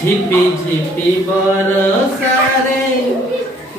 झिपी झिपी बरसारे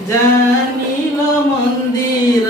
जानिल मंदिर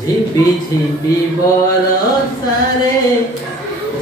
झिपी झिपी बरसारे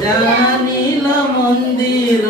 जानिल मंदिर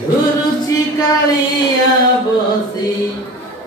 झुरुची कालिया बसी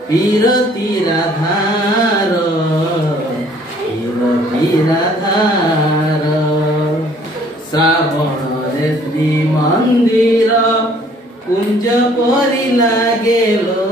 पीरती राधार पीरती राधार श्रावण रे श्री मंदिर कुंज परी लागेलो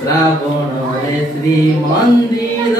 श्रावण रे श्री मंदिर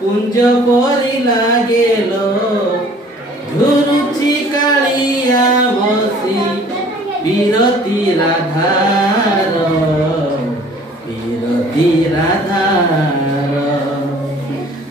कुंज परी लागेलो झुरुची कालिया बसी पीरती राधार पीरती राधार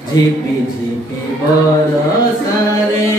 झिपी झिपी बरसारे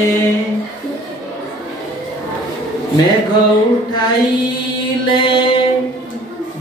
मेघ उठाइले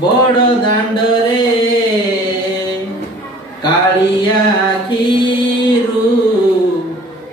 बड़ दांडरे कालिया आखिरु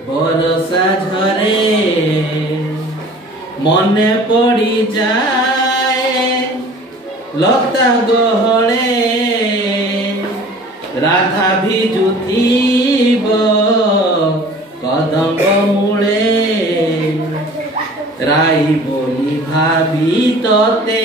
बरसा झरे मने पड़ी जाए लता गहले राधा भिजुथिब कदम्ब मूले राई बोली भाभी तते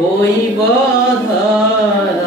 होइब धर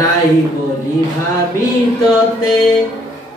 राई बोली भाभी तते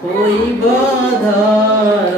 होइब धर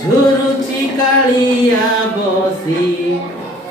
झुरुची कालिया बसी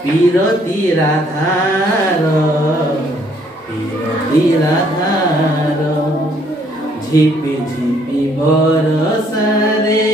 पीरती राधार पीरती राधार झिपी झिपी बरसारे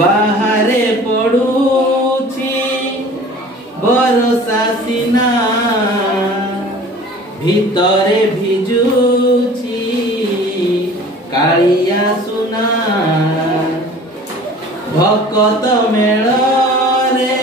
बाहरे पड़ुची बरसा सिना भितरे भिजुची कालिया सुना भकत मेल रे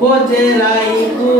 खोजे राई को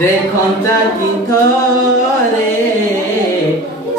देखंता की थरे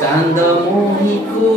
चांद मुही को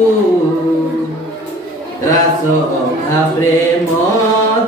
रास अधा प्रेम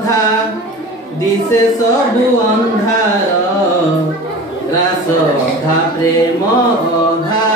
धा दिसे सबु अंधार रास अधा प्रेम अधा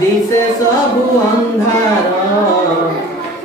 दिसे सबु अंधार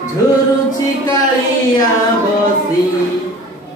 झुरुची कालिया बसी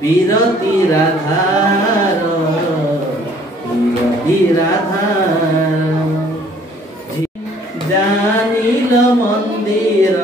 पीरती राधार पीरती राधार जानिल मंदिर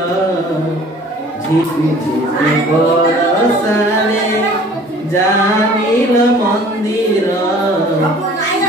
झिपी झिपी बरसारे जानिल मंदिर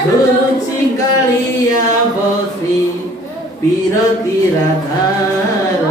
झुरुची कालिया बसी पीरती राधार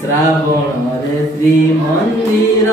श्रावण रे श्री मंदिर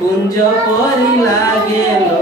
कुंज परी लागेलो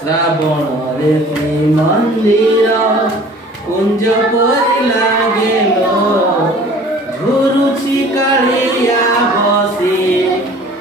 श्रावण रे श्री मंदिर कुंज परी लागेलो झुरुची कालिया बसी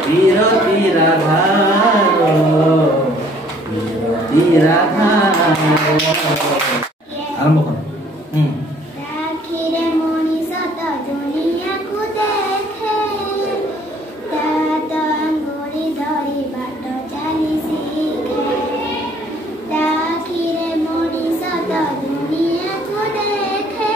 पीरती राधार पीरती राधार आरंभ कर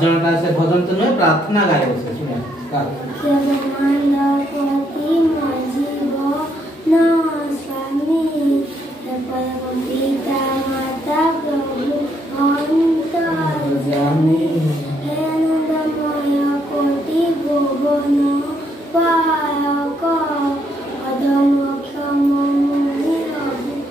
भजनटा से भजन तो नुहे प्रार्थना गाइब से सुने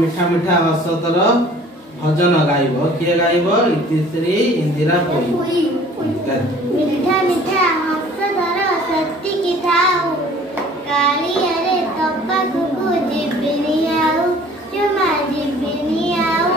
मीठा मीठा हसतर भजन गाइब किए गाइब इतिश्री इंदिरा पोई मीठा मीठा हसतर सत्ती की थाऊ काली अरे तप्पा कुकु जिबिनी आऊ जुमा जिबिनी आऊ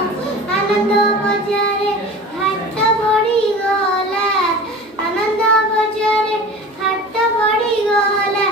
आनंद बजारे हाथ बड़ी गला आनंद बजारे हाथ बड़ी गला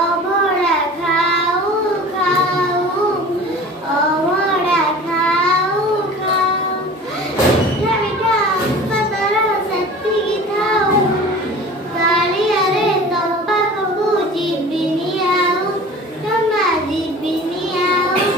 अबड़ा खाऊ खाऊ अबड़ा खाऊ खाऊ मीठा मीठा हसतर सत्ती की थाऊ काली अरे तप्पा कुकु जिबिनी आऊ जुमा जिबिनी आऊ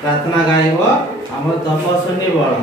प्रार्थना गाइब आम तपस्वी बल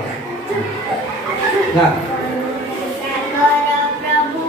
सागर प्रभु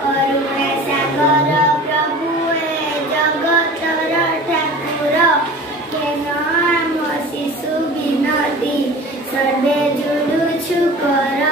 करुणा सागर प्रभु हे जगतर ठाकुर केन आम शिशु विनती सर्वे जुड़ुछु कर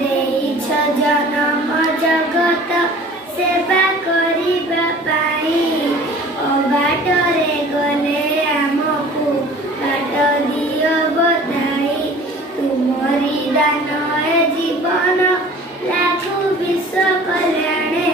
देइछ जन्म जगत सेवा करिबा पाई अबाटरे गले आमकु बाट दियो बधाई तुमरी दान ए जीवन लाखु विश्व कल्याणे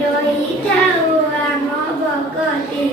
रही थाओ आम भक्ति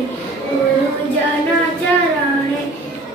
गुरुजन चरणे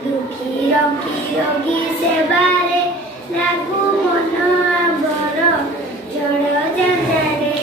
दुखी रखी रोगी सेवारे लागु मन आबर जड़ जांजारे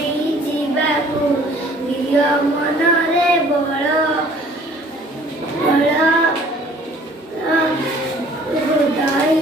जीवाकु दियो मनरे बल हृदय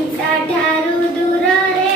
ठारू दूरे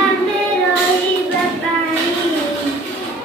आमे रहिबा पाई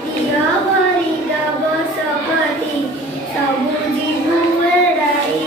दियो भरी दब सकती सबु जीवु एड़ाई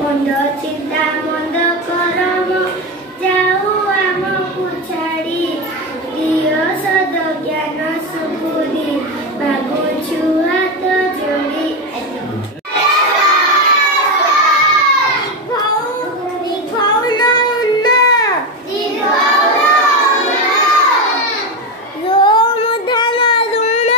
मंद चिंता मंद करम जाऊ आमकु छाड़ी दियो सद ज्ञान सुख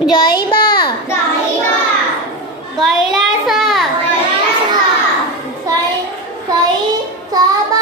जैव कैलास शैशव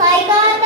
कैकट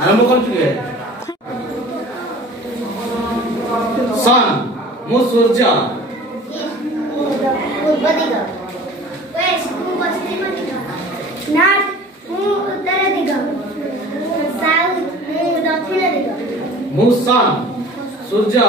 आरंभ कर चुके सन मु सूर्य पूर्व दिग वेस्ट मु पश्चिम दिग नॉर्थ मु उत्तर दिग साउथ मु दक्षिण दिग मु सन सूर्य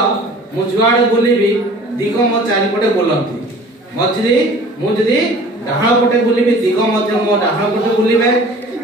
मु जुआडे बुलिबी दिग मो चारिपटे बुलंती मझिरी मु जदी डाहाण पटे बुलिबी दिग मध्य मो डाहाण पटे बुलिबे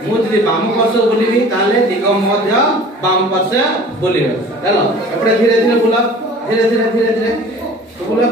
मु जदी बाम पार्श्व बुलिबी ताले दिग मध्य बाम पार्श्व बुलिबे चलो एपटे धीरे धीरे बुला धीरे धीरे धीरे धीरे बुला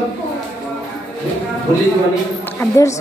बुली जवानी आदर्श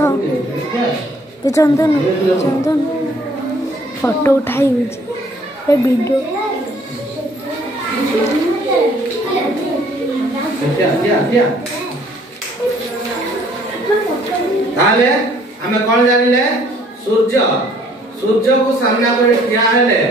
ये चंदन चंदन फोटो उठाई हुई ये वीडियो ताले हमें कौन जानिले सूर्य सूर्य को सामना करे ठिया हेले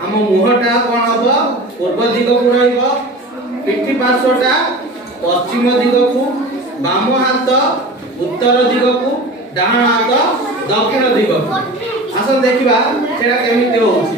हम मुहटा कोन हबो पूर्व दिग को रहइबो पिठी पार्श्वटा पश्चिम दिग को बाम हाथ उत्तर दिग को डाहाण हाथ दक्षिण दिग को आसन देखिबा सेडा केमिते होउची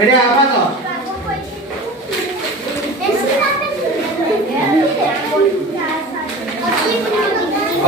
एडे आबा तो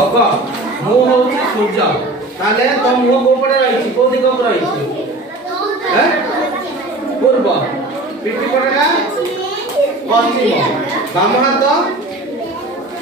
अब मु होउची सूर्य ताले तो मु को पड़े रही को दिग को रही हैं पूर्व पिठी पड़ेगा पश्चिम बाम हाथ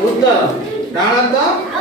उत्तर डाहाण हाथ